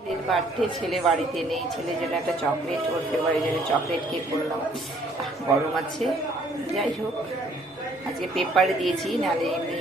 ছেলের বার্থডে, ছেলে বাড়িতে নেই, ছেলের জন্য একটা চকলেট, ওর ফেভারিট জন্য চকলেট কেক করলাম। গরম আছে, যাই হোক আজকে পেপারে দিয়েছি, নাহলে এমনি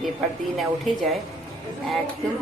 পেপার দিয়ে না উঠে যায় একদম,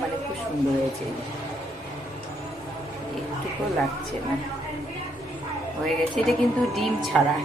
মানে খুব সুন্দর হয়েছে, একটুকু লাগছে না, হয়ে গেছে। এটা কিন্তু ডিম ছাড়া,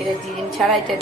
এটা ডিম ছাড়া, এটা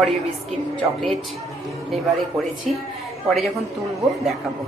অরিও বিস্কিট চকলেট ফ্লেভারে করেছি। পরে যখন তুলবো দেখাবো।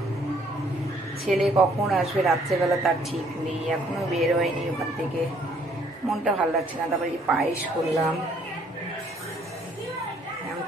ছেলে কখন আসবে রাত্রেবেলা তার ঠিক নেই, এখনো বের হয়নি ওখান থেকে, মনটা ভালো লাগছে না। তারপরে এই পায়েস করলাম,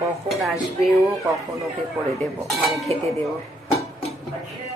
কখন আসবে ও, কখন ওকে করে দেব, মানে খেতে দেব।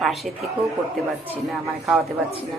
পাশে থেকেও করতে পারছি না, মানে খাওয়াতে পারছি না।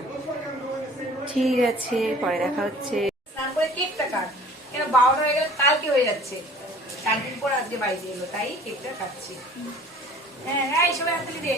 ঠিক আছে, পরে দেখা হচ্ছে। তারপরে কেকটা কাট, কেন 12টা হয়ে গেল, কালকে হয়ে যাচ্ছে, 4 দিন পর আজকে বাড়িতে এলো, তাই কেকটা কাটছি। হ্যাঁ হ্যাঁ, সবাই হাততালি দে।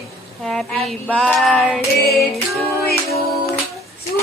Happy birthday to you.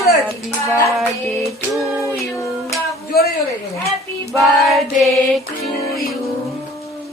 Happy birthday to you. জোরে জোরে জোরে। Happy birthday to you.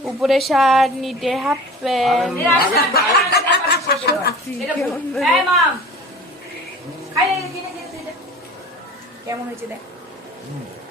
উপরে শার্ট, নিচে হাফ প্যান্ট। কেমন হয়েছে দেখ।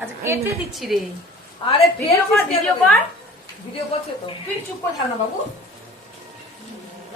আচ্ছা কেটে দিচ্ছি রে। আরে ভিডিও কর, ভিডিও করছে তো, তুই চুপ করে থাক না বাবু।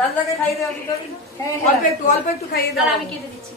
রান্নাকে খাইয়ে দেওয়া, অল্প একটু খাইয়ে দাও। আমি কেটে দিচ্ছি,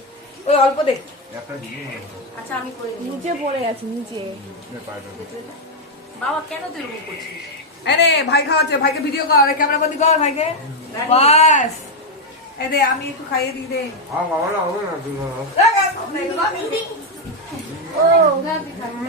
ওই অল্প দে। আচ্ছা আমি করে দিই। নিচে পড়ে আছে, নিচে। বাবা কেন তুই এরকম করছিস? আরে ভাই খাওয়াচ্ছে, ভাইকে ভিডিও কর, ক্যামেরা বন্দি কর ভাইকে, বাস। এই দে, আমি একটু খাইয়ে দিই দে।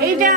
এইটা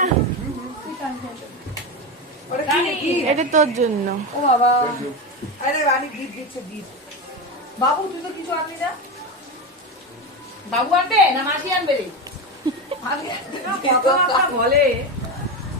এটা তোর জন্য। ও বাবা, আরে রানী গিফট দিচ্ছে, গিফট। বাবু তুই তো কিছু আনলি না। বাবু আনবে না মাসি আনবে রে? কত কথা বলে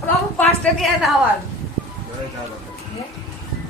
বাবু। 5টা নিয়ে আন, আবার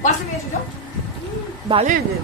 5টা নিয়ে এসো। ভালো হয়েছে।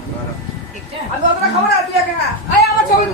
আমি অতটা খাবো না, তুই একা খা। এই আমার ছবি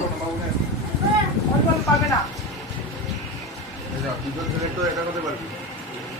অল্প পাবে না।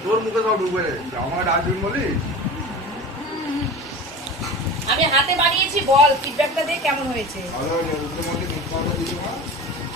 তোর মুখে সব ঢুকবে, আমার ডাস্টবিন বলি। আমি হাতে বানিয়েছি, বল ফিডব্যাকটা দে কেমন হয়েছে। ভালো হলো, উপরে মধ্যে মিট পাউডার দিলি না?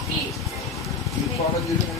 কি মিট পাউডার দিলি না?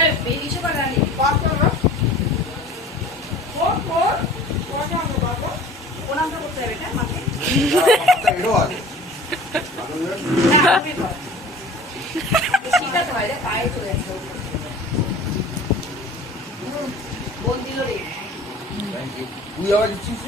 এই বেরিয়েছে বা রানী পাস করো। কোন নামটা করতে হবে এটা মাকে। এরও আছে। না আমি কর। শিখাতে হয় রে, পায়ে চলে যাচ্ছে। বল দিল রে। Thank you. তুই আবার দিচ্ছিস?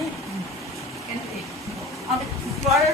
কেন রে? আমি পরে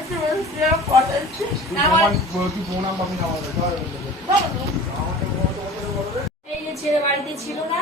শেয়ার করতেছি। না মানে তুই ফোন নাম্বার পাবি না আমাদের। এই যে ছেলে বাড়িতে ছিল না,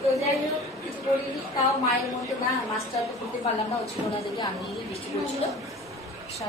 তো যাই হোক কিছু করিনি, তাও মায়ের মতো না, মাছটা তো করতে পারলাম না, ও ছিল না দেখে আমি নিজে, বৃষ্টি পড়েছিল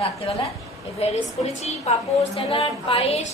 রাত্রেবেলা। এবার রেস করেছি, পাঁপড়, স্যালাড, পায়েস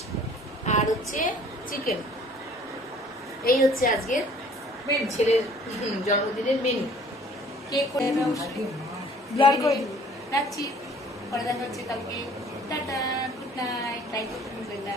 আর হচ্ছে চিকেন। এই হচ্ছে আজকের ছেলের জন্মদিনের মেনু। কেক করে রাখছি, পরে দেখা হচ্ছে কালকে। টাটা, গুড নাইট, লাইক করতে ভুলবেন না।